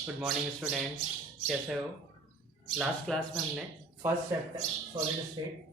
Good morning student, कैसे हो। Last class में हमने फर्स्ट चैप्टर सॉलिड स्टेट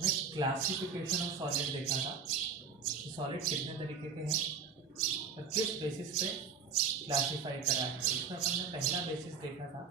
में क्लासिफिकेशन ऑफ सॉलिड देखा था। सॉलिड कितने तरीके के हैं और किस बेसिस पे क्लासीफाई करा है। इसमें अपन ने पहला बेसिस देखा था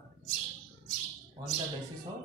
on the basis of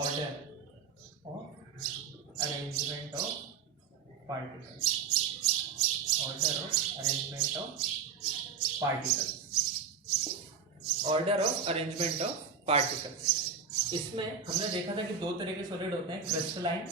order और arrangement of particles. Order of arrangement of particles. Order of arrangement of particles. इसमें हमने देखा था कि दो तरह के सॉलिड होते हैं, क्रिस्टलाइन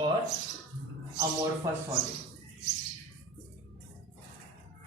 और अमोर्फस सॉलिड।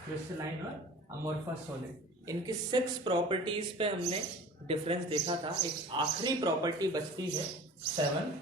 क्रिस्टलाइन और अमोर्फस सॉलिड, इनकी 6 प्रॉपर्टीज पे हमने डिफरेंस देखा था। एक आखिरी प्रॉपर्टी बचती है 7,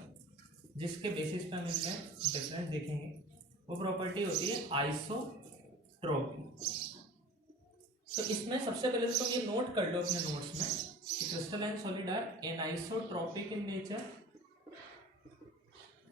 जिसके बेसिस पे हम इसमें डिफरेंस देखेंगे। वो प्रॉपर्टी होती है आइसोट्रोपी। तो इसमें सबसे पहले तो ये नोट कर लो अपने नोट्स में कि crystalline solid are anisotropic in nature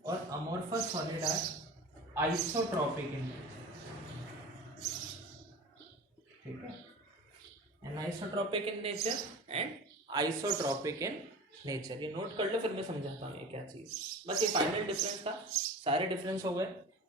और amorphous solid are isotropic in nature. ठीक है, anisotropic in nature and isotropic in nature. ये नोट कर लो, फिर मैं समझाता हूँ ये क्या चीज। बस ये फाइनल डिफरेंस था, सारे डिफरेंस हो गए।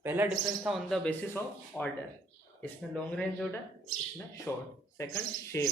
पहला डिफरेंस था on the basis of order, इसमें लॉन्ग रेंज ऑर्डर, इसमें short. Second shape,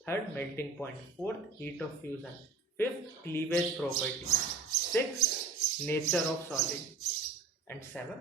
third melting point, fourth heat of fusion, fifth cleavage property, six nature of solid and 7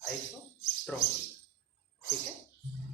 isotropy. ठीक है,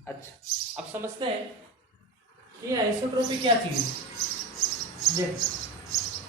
अच्छा अब समझते हैं कि आइसोट्रोपी क्या चीज है।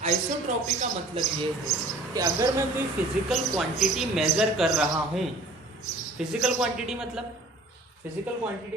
आइसोट्रोपी का मतलब ये है कि अगर मैं कोई फिजिकल क्वांटिटी मेजर कर रहा हूं, फिजिकल क्वांटिटी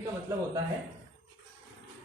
का मतलब होता है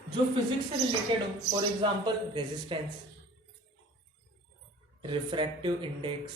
जो फिजिक्स से रिलेटेड हो। For example resistance, refractive index,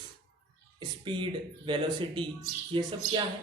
speed, velocity, ये सब क्या है,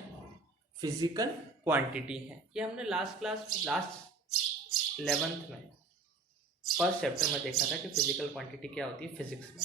फिजिकल क्वांटिटी है। ये हमने लास्ट 11th में फर्स्ट चैप्टर में देखा था कि फिजिकल क्वांटिटी क्या होती है फिजिक्स में।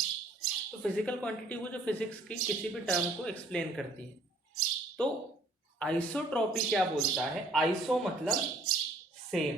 तो फिजिकल क्वांटिटी वो जो फिजिक्स की किसी भी टर्म को एक्सप्लेन करती है। तो आइसोट्रोपी क्या बोलता है, आइसो मतलब सेम,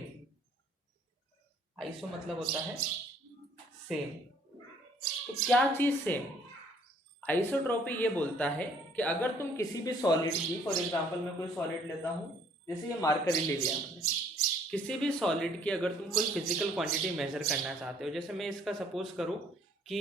आइसो मतलब होता है सेम। तो क्या चीज सेम, आइसोट्रोपी ये बोलता है कि अगर तुम किसी भी सॉलिड की, फॉर एग्जांपल मैं कोई सॉलिड लेता हूं, जैसे ये मार्कर ही ले लिया मैंने, किसी भी सॉलिड की अगर तुम कोई फिजिकल क्वांटिटी मेजर करना चाहते हो, जैसे मैं इसका सपोज करूं कि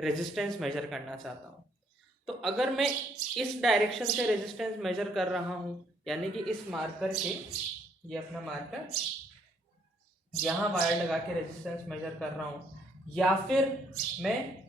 रेजिस्टेंस मेजर करना चाहता हूं, तो अगर मैं इस डायरेक्शन से रेजिस्टेंस मेजर कर रहा हूं, यानी कि इस मार्कर के, ये अपना मार्कर, यहां वायर लगा के रेजिस्टेंस मेजर कर रहा हूं, या फिर मैं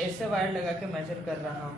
ऐसे वायर लगा के मेजर कर रहा हूं,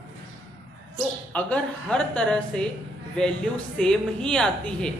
तो अगर हर तरह से वैल्यू सेम ही आती है,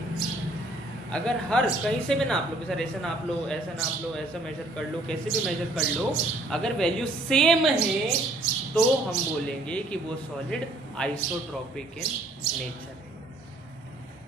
अगर हर कहीं से भी नाप लो, सर ऐसे नाप लो, ऐसे नाप लो, ऐसे मेजर कर लो, कैसे भी मेजर कर लो, अगर वैल्यू सेम है तो हम बोलेंगे कि वो सॉलिड आइसोट्रोपिक इन नेचर है।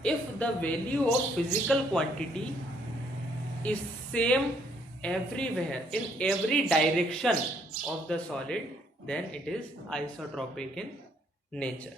If the value of physical quantity is same everywhere in every direction of the solid, then it is isotropic in nature.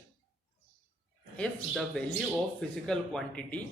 If the value of physical quantity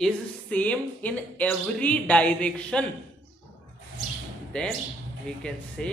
is same in every direction, then we can say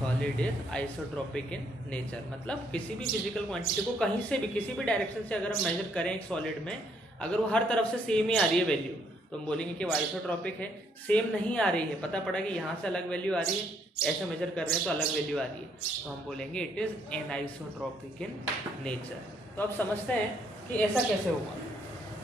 solid is isotropic in nature. मतलब किसी भी physical quantity को कहीं से भी, किसी भी direction से अगर हम मेजर करें एक सॉलिड में, अगर वो हर तरफ से सेम ही आ रही है वैल्यू, तो हम बोलेंगे कि वो आइसोट्रोपिक है। सेम नहीं आ रही है, पता पड़ा कि यहाँ से अलग वैल्यू आ रही है, ऐसे मेजर कर रहे हैं तो अलग वैल्यू आ रही है, तो हम बोलेंगे it is anisotropic in nature. तो अब समझते हैं कि ऐसा कैसे होगा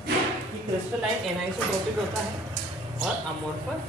कि क्रिस्टलाइन एनाइसोट्रोपिक होता है और अमोर्फस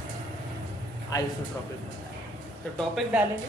आइसोट्रोपिक होता है। तो टॉपिक डालेंगे,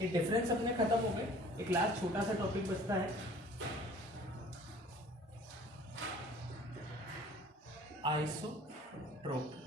ये डिफरेंस अपने खत्म हो गए, एक लास्ट छोटा सा टॉपिक बचता है आइसोट्रोपी।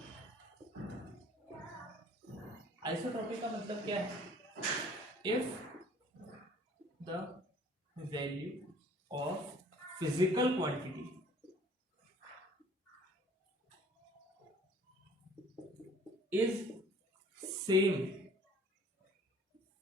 आइसोट्रोपी का मतलब क्या है, if the value of physical quantity is same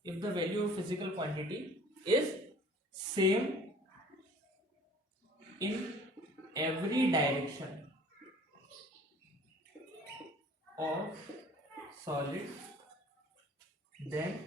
if the value of physical quantity is same in every direction of solid, then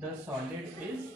the solid is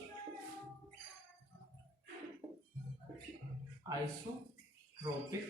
isotropic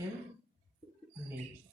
in nature.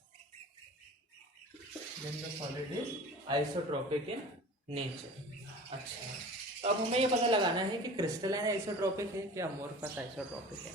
Then the solid is isotropic in nature. अच्छा, तो अब हमें ये पता लगाना है कि crystalline isotropic है क्या अमोर्फस आइसोट्रोपिक है।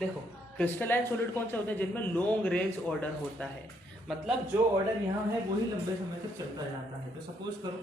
देखो क्रिस्टलाइन सॉलिड कौन से होते हैं, जिनमें लॉन्ग रेंज ऑर्डर होता है, मतलब जो ऑर्डर यहाँ है वही लंबे समय तक चलता जाता है। तो सपोज करो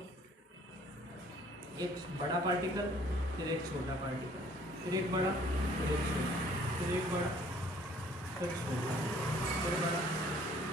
एक बड़ा पार्टिकल, फिर एक छोटा पार्टिकल, फिर एक बड़ा, फिर एक छोटा, फिर एक बड़ा, फिर छोटा, फिर बड़ा,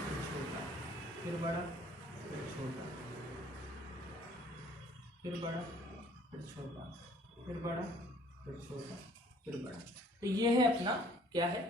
फिर छोटा, फिर बड़ा, फिर छोटा, फिर बड़ा, फिर छोटा, फिर बड़ा, फिर छोटा, फिर बड़ा। तो ये है अपना क्या है,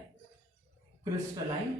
क्रिस्टलाइन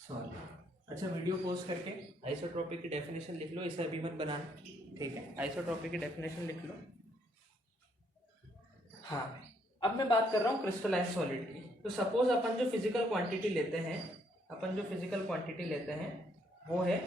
सॉलिड। अच्छा, वीडियो पॉज करके आइसोट्रोपिक की डेफिनेशन लिख लो, इसे अभी मत बनाना, ठीक है। आइसोट्रोपिक की डेफिनेशन लिख लो। हाँ, अब मैं बात कर रहा हूँ क्रिस्टलाइन सॉलिड की। तो सपोज अपन जो फिजिकल क्वांटिटी लेते हैं वो है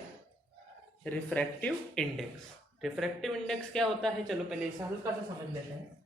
रिफ्रैक्टिव इंडेक्स। रिफ्रैक्टिव इंडेक्स क्या होता है, चलो पहले इसे हल्का सा समझ लेते हैं।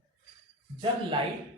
जब लाइट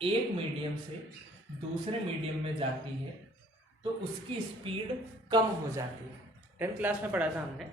एक मीडियम से दूसरे मीडियम में जाती है तो उसकी स्पीड कम हो जाती है। 10th क्लास में पढ़ा था हमने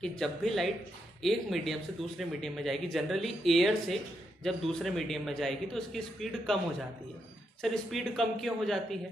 कि जब भी लाइट एक मीडियम से दूसरे मीडियम में जाएगी, जनरली एयर से जब दूसरे मीडियम में जाएगी तो उसकी स्पीड कम हो जाती है। सर स्पीड कम क्यों हो जाती है,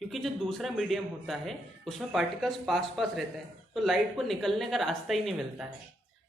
क्योंकि जो दूसरा मीडियम होता है उसमें पार्टिकल्स पास पास रहते हैं, तो लाइट को निकलने का रास्ता ही नहीं मिलता है।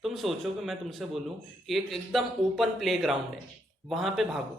तुम सोचो कि मैं तुमसे बोलूं कि एक एकदम ओपन प्लेग्राउंड है, वहां पे भागो,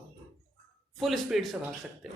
फुल स्पीड से भाग सकते हो।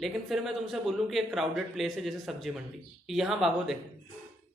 लेकिन फिर मैं तुमसे बोलूं कि एक क्राउडेड प्लेस है जैसे सब्जी मंडी, यहाँ भागो देखें,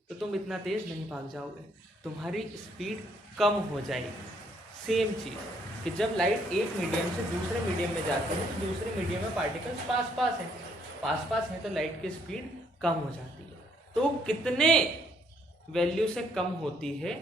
तो तुम इतना तेज नहीं भाग जाओगे, तुम्हारी स्पीड कम हो जाएगी। सेम चीज़ कि जब लाइट एक मीडियम से दूसरे मीडियम में जाती है तो दूसरे मीडियम में पार्टिकल्स पास पास हैं तो लाइट की स्पीड कम हो जाती है। तो कितने वैल्यू से कम होती है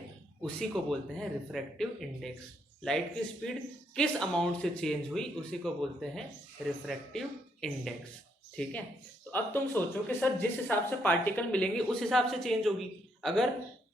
उसी को बोलते हैं रिफ्रैक्टिव इंडेक्स। लाइट की स्पीड किस अमाउंट से चेंज हुई उसी को बोलते हैं रिफ्रैक्टिव इंडेक्स, ठीक है। तो अब तुम सोचो कि सर जिस हिसाब से पार्टिकल मिलेंगे उस हिसाब से चेंज होगी। अगर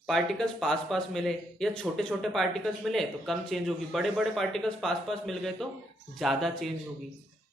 पार्टिकल्स पास पास मिले या छोटे छोटे पार्टिकल्स मिले तो कम चेंज होगी, बड़े बड़े पार्टिकल्स पास पास मिल गए तो ज़्यादा चेंज होगी।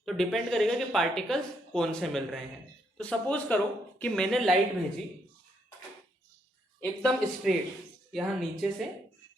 तो डिपेंड करेगा कि पार्टिकल्स कौन से मिल रहे हैं। तो सपोज करो कि मैंने लाइट भेजी एकदम स्ट्रेट, यहाँ नीचे से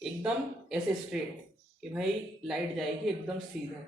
एकदम ऐसे स्ट्रेट कि भाई लाइट जाएगी एकदम सीधा,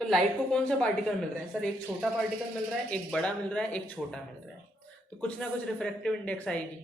तो लाइट को कौन से पार्टिकल मिल रहे हैं, सर एक छोटा पार्टिकल मिल रहा है, एक बड़ा मिल रहा है, एक छोटा मिल रहा है, तो कुछ ना कुछ रिफ्रैक्टिव इंडेक्स आएगी।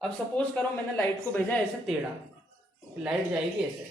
अब सपोज करो मैंने लाइट को भेजा ऐसे टेढ़ा, लाइट जाएगी ऐसे,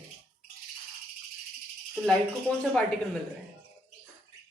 तो लाइट को कौन से पार्टिकल मिल रहे हैं,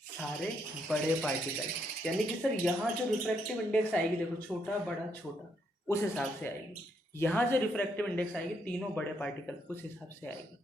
सारे बड़े पार्टिकल। यानी कि सर यहाँ जो रिफ्रैक्टिव इंडेक्स आएगी, देखो छोटा बड़ा छोटा, उस हिसाब से आएगी। यहाँ जो रिफ्रैक्टिव इंडेक्स आएगी तीनों बड़े पार्टिकल उस हिसाब से आएगी।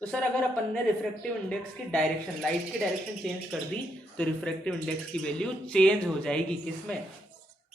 तो सर अगर अपन ने रिफ्रैक्टिव इंडेक्स की डायरेक्शन, लाइट की डायरेक्शन चेंज कर दी तो रिफ्रैक्टिव इंडेक्स की वैल्यू चेंज हो जाएगी, किसमें,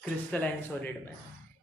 क्रिस्टलाइन सॉलिड में।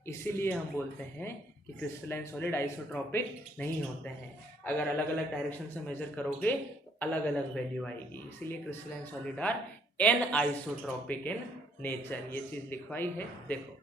इसीलिए हम बोलते हैं कि क्रिस्टलाइन सॉलिड आइसोट्रोपिक नहीं होते हैं। अगर अलग अलग डायरेक्शन से मेजर करोगे तो अलग अलग वैल्यू आएगी। इसीलिए crystalline solid are anisotropic in nature. ये चीज़ लिखवाई है, देखो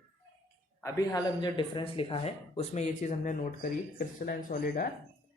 अभी हाल हम जो डिफरेंस लिखा है उसमें ये चीज़ हमने नोट करी, crystalline solid are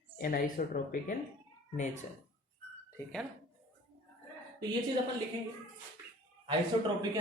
anisotropic in nature, ठीक है ना। तो ये चीज़ अपन लिखेंगे आइसोट्रोपिक के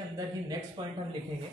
अंदर ही नेक्स्ट पॉइंट हम लिखेंगे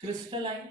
क्रिस्टलाइन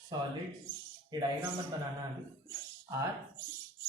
सॉलिड्स, ये डायग्राम मत बनाना अभी, are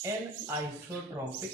anisotropic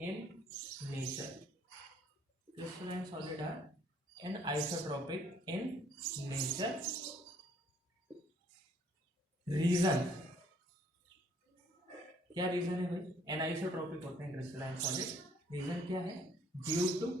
in nature. Crystalline solid are anisotropic in nature. Reason क्या, रीजन है भाई, एन आइसोट्रोपिक होते हैं क्रिस्टलाइन सॉलिड। रीजन क्या है, due to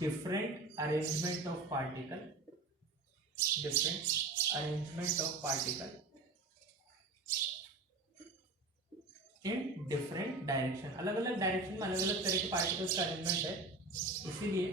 different arrangement of particle in different direction। अलग अलग डायरेक्शन में अलग अलग तरह के पार्टिकल्स का अरेंजमेंट है, इसीलिए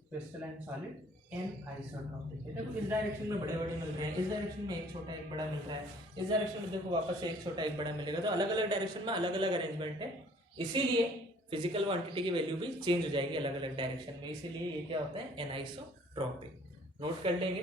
क्रिस्टलाइन सॉलिड एन आइसोट्रॉपिक है। देखो इस डायरेक्शन में बड़े बड़े मिल रहे हैं, इस डायरेक्शन में एक छोटा एक बड़ा मिल रहा है, इस डायरेक्शन में देखो वापस से एक छोटा एक बड़ा मिलेगा, तो अलग अलग डायरेक्शन में अलग अलग अरेंजमेंट है, इसीलिए फिजिकल क्वांटिटी की वैल्यू भी चेंज हो जाएगी अलग अलग डायरेक्शन में, इसीलिए ये क्या होता है एनाइसोट्रॉपिक। नोट कर लेंगे।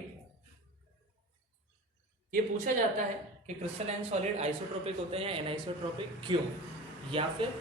ये पूछा जाता है कि क्रिस्टलाइन सॉलिड आइसोट्रॉपिक होते हैं या एनाइसोट्रॉपिक, क्यों, या फिर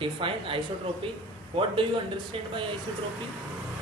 define isotropic, what do you understand by isotropic,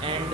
and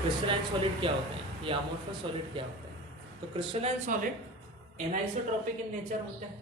crystalline solid क्या होते हैं या अमोर्फस सॉलिड क्या होता है। तो crystalline solid anisotropic in nature होते हैं,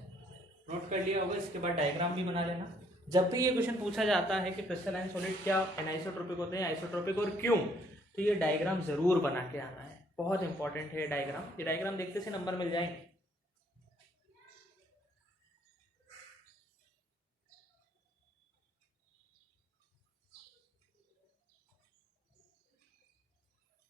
नोट कर लिया होगा। इसके बाद डायग्राम भी बना लेना। जब भी ये क्वेश्चन पूछा जाता है कि क्रिस्टलाइन सॉलिड क्या एनाइसोट्रॉपिक होते हैं, आइसोट्रॉपिक और क्यों, तो ये डायग्राम जरूर बना के आना है, बहुत इंपॉर्टेंट है ये डायग्राम। ये डायग्राम देखते से नंबर मिल जाएंगे।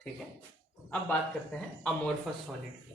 ठीक है, अब बात करते हैं अमोर्फस सॉलिड की।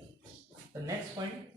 तो नेक्स्ट पॉइंट,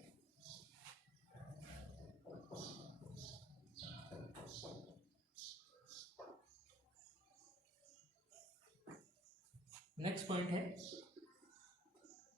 है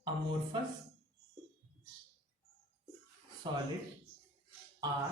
amorphous solid are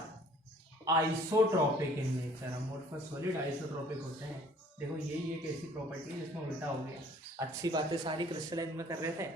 isotropic in nature. Amorphous solid isotropic होते हैं। देखो ये एक ऐसी प्रॉपर्टी है जिसमें उल्टा हो गया, अच्छी बातें सारी क्रिस्टलाइन में कर रहे थे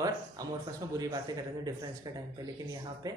और अमोर्फस में बुरी बातें कर रहे थे डिफरेंस के टाइम पे, लेकिन यहाँ पे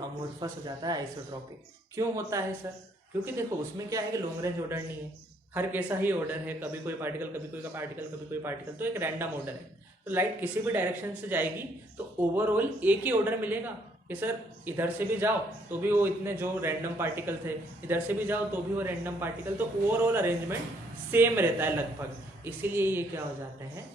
अमोर्फस हो जाता है आइसोट्रॉपिक। क्यों होता है सर? क्योंकि देखो उसमें क्या है कि लॉन्ग रेंज ऑर्डर नहीं है, हर कैसा ही ऑर्डर है, कभी कोई पार्टिकल कभी कोई पार्टिकल कभी कोई पार्टिकल, तो एक रैंडम ऑर्डर है। तो लाइट किसी भी डायरेक्शन से जाएगी तो ओवरऑल एक ही ऑर्डर मिलेगा कि सर इधर से भी जाओ तो भी वो इतने जो रैंडम पार्टिकल थे, इधर से भी जाओ तो भी वो रैंडम पार्टिकल, तो ओवरऑल अरेंजमेंट सेम रहता है लगभग, इसीलिए ये क्या हो जाते हैं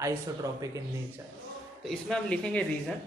आइसोट्रॉपिक इन नेचर। तो इसमें हम लिखेंगे reason,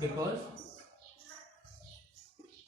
because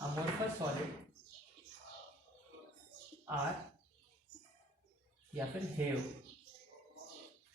amorphous solid are या फिर have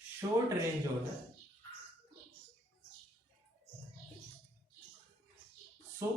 short range order, so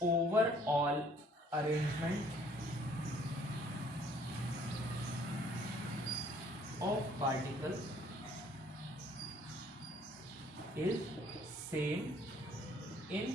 overall arrangement of particles is same in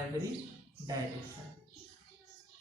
every direction।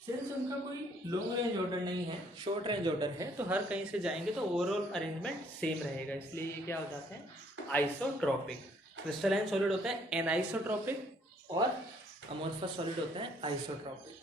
Since उनका कोई लॉन्ग रेंज ऑर्डर नहीं है, शॉर्ट रेंज ऑर्डर है, तो हर कहीं से जाएंगे तो ओवरऑल अरेंजमेंट सेम रहेगा, इसलिए ये क्या हो जाते हैं आइसोट्रॉपिक। क्रिस्टलाइन सॉलिड होता है एनाइसोट्रॉपिक और अमोर्फस सॉलिड होता है आइसोट्रॉपिक।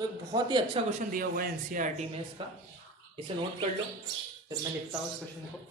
तो एक बहुत ही अच्छा क्वेश्चन दिया हुआ है एनसीईआरटी में इसका, इसे नोट कर लो, फिर मैं लिखता हूँ इस क्वेश्चन को।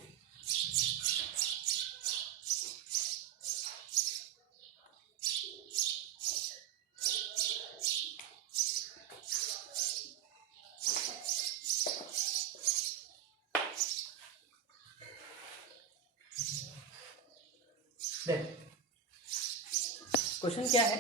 क्वेश्चन क्या है,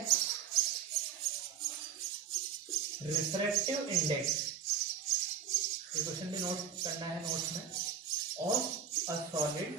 रिफ्रैक्टिव इंडेक्स, ये क्वेश्चन भी नोट करना है नोट्स में, of a solid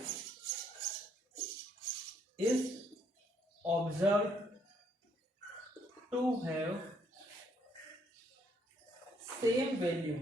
is observe to have same value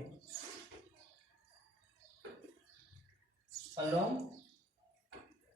along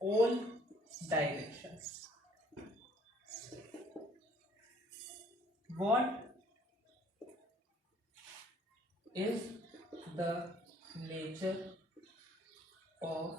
all directions। What is the nature of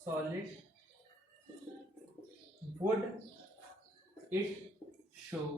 solid? Would it show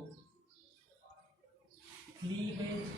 cleavage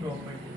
property?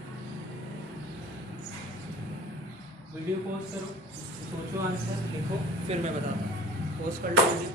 Video pause करो, सोचो answer लिखो, फिर मैं बताता हूँ। पॉज कर लो वीडियो,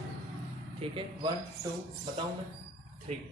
ठीक है। 1 2 बताऊँ मैं 3।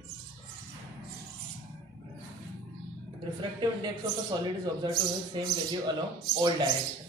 Refractive index of the solid is observe to have same value along all direction.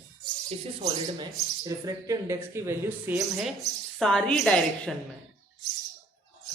किसी सॉलिड में रिफ्रैक्टिव इंडेक्स की वैल्यू सेम है सारी डायरेक्शन में।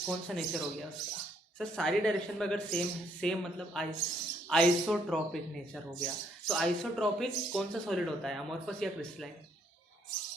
कौन सा नेचर हो गया उसका सर? सारी डायरेक्शन में अगर सेम है, सेम मतलब आइसोट्रॉपिक नेचर हो गया। तो आइसोट्रॉपिक कौन सा सॉलिड होता है, अमोर्फस या क्रिस्टलाइन?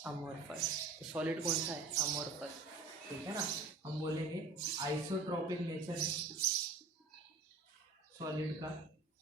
अमोर्फस। तो सॉलिड कौन सा है? अमोर्फस, ठीक है ना। हम बोलेंगे आइसोट्रोपिक नेचर है सॉलिड का,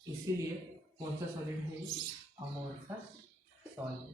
इसीलिए कौन सा सॉलिड है? Amorphous solid.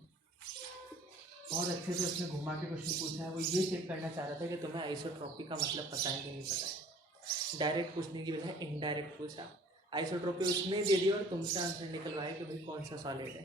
बहुत अच्छे से उसने घुमा के क्वेश्चन पूछा है, वो ये चेक करना चाह रहा था कि तुम्हें आइसोट्रोपिक का मतलब पता है कि नहीं पता है। डायरेक्ट पूछने की बजाय इनडायरेक्ट पूछा, आइसोट्रोपिक उसने दे दिया और तुमसे आंसर निकलवाया कि भाई कौन सा सॉलिड है,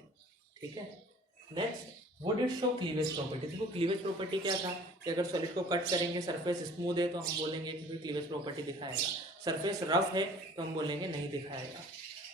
ठीक है। Next, what did show cleavage property. देखो क्लीवेज प्रॉपर्टी क्या था कि अगर सॉलिड को कट करेंगे सरफेस स्मूथ है तो हम बोलेंगे कि भाई क्लीवेज प्रॉपर्टी दिखाएगा, सरफेस रफ है तो हम बोलेंगे नहीं दिखाएगा।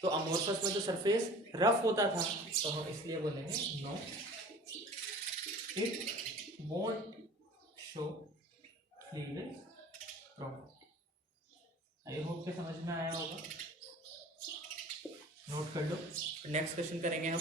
तो अमोर्फस में तो सरफेस रफ होता था तो हम इसलिए बोलेंगे no, it won't show cleavage property. I hope के समझ में आया होगा, नोट कर लो। नेक्स्ट क्वेश्चन करेंगे हम।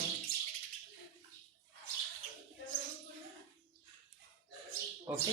ओके,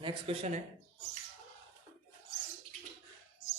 नेक्स्ट क्वेश्चन है,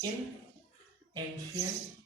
in ancient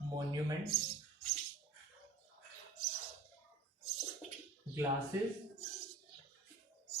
monuments glasses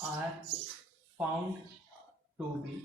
are found to be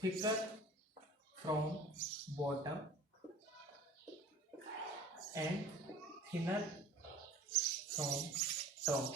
thicker from bottom and thinner from top.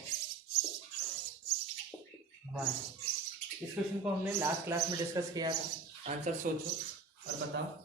Why? इस क्वेश्चन को हमने लास्ट क्लास में डिस्कस किया था, आंसर सोचो और बताओ।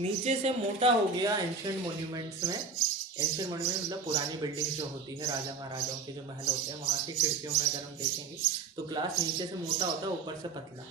नीचे से मोटा हो गया एंशियंट मॉन्यूमेंट्स में। एंशियंट मॉन्यूमेंट मतलब पुरानी बिल्डिंग जो होती है, राजा महाराजाओं के जो महल होते हैं, वहाँ की खिड़कियों में अगर हम देखेंगे तो ग्लास नीचे से मोटा होता है, ऊपर से पतला।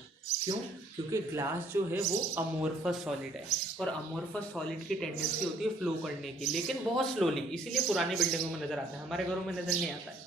क्यों? क्योंकि ग्लास जो है वो अमोर्फस सॉलिड है और अमोर्फस सॉलिड की टेंडेंसी होती है फ्लो करने की, लेकिन बहुत स्लोली, इसीलिए पुरानी बिल्डिंगों में नजर आता है, हमारे घरों में नजर नहीं आता है।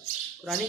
पुरानी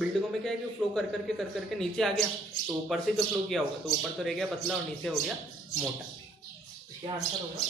बिल्डिंगों में क्या है कि फ्लो कर करके नीचे आ गया, तो ऊपर से तो फ्लो किया होगा, तो ऊपर तो रह गया पतला और नीचे हो गया मोटा। तो क्या आंसर होगा?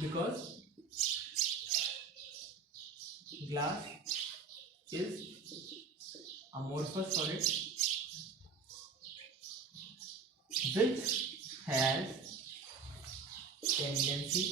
Because glass is amorphous solid which has tendency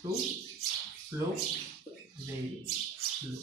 to flow very slow।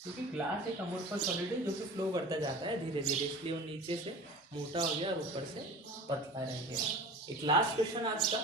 क्योंकि ग्लास एक अमोर्फस सॉलिड है जो कि फ्लो करता जाता है धीरे धीरे, इसलिए वो नीचे से मोटा हो गया और ऊपर से पतला रह गया। एक लास्ट क्वेश्चन आज का,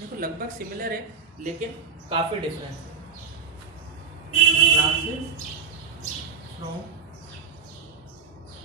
देखो लगभग सिमिलर है लेकिन काफी डिफरेंस है। Glasses from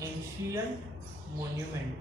ancient monument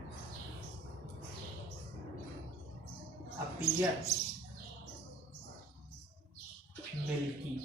appear milky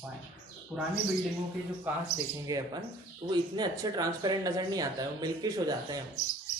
fine. पुरानी बिल्डिंगों के जो कांच देखेंगे अपन तो वो इतने अच्छे ट्रांसपेरेंट नजर नहीं आता है, वो मिल्किश हो जाते हैं।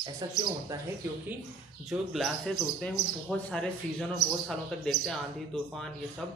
ऐसा क्यों होता है? क्योंकि जो ग्लासेस होते हैं वो बहुत सारे सीजन और बहुत सालों तक देखते हैं, आंधी तूफान ये सब,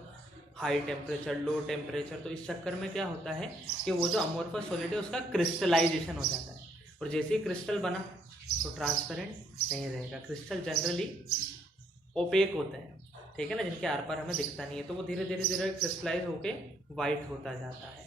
हाई टेम्परेचर लो टेम्परेचर। तो इस चक्कर में क्या होता है कि वो जो अमोर्फस सॉलिड है उसका क्रिस्टलाइजेशन हो जाता है, और जैसे ही क्रिस्टल बना तो ट्रांसपेरेंट नहीं रहेगा। क्रिस्टल जनरली ओपेक होते हैं, ठीक है ना, जिनके आर पार हमें दिखता नहीं है, तो वो धीरे धीरे क्रिस्टलाइज होके वाइट होता जाता है।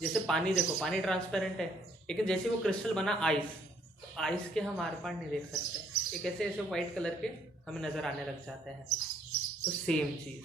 जैसे पानी, देखो पानी ट्रांसपेरेंट है, लेकिन जैसे वो क्रिस्टल बना आइस के हम आर पार नहीं देख सकते, एक ऐसे ऐसे वाइट कलर के हमें नजर आने लग जाते हैं। तो सेम चीज,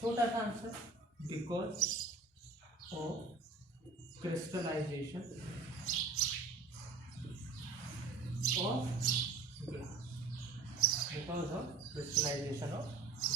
छोटा सा answer, because of crystallisation of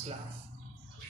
glass.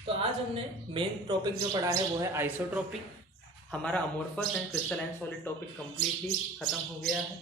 तो आज हमने मेन टॉपिक जो पढ़ा है वो है आइसोट्रोपिक। हमारा amorphous and crystalline solid topic completely खत्म हो गया है।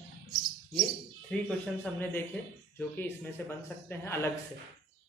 ये 3 क्वेश्चंस हमने देखे जो कि इसमें से बन सकते हैं अलग से।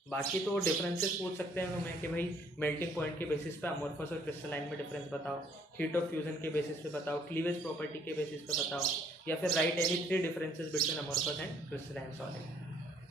बाकी तो डिफरेंसेस पूछ सकते हैं हमें कि भाई मेल्टिंग पॉइंट के बेसिस पे अमोर्फस और क्रिस्टलाइन में डिफरेंस बताओ, हीट ऑफ फ्यूजन के बेसिस पे बताओ, क्लीवेज प्रॉपर्टी के बेसिस पे बताओ, या फिर right any 3 differences between amorphous and crystalline solid.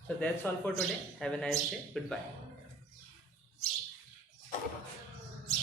So that's all for today. Have a nice day. Goodbye.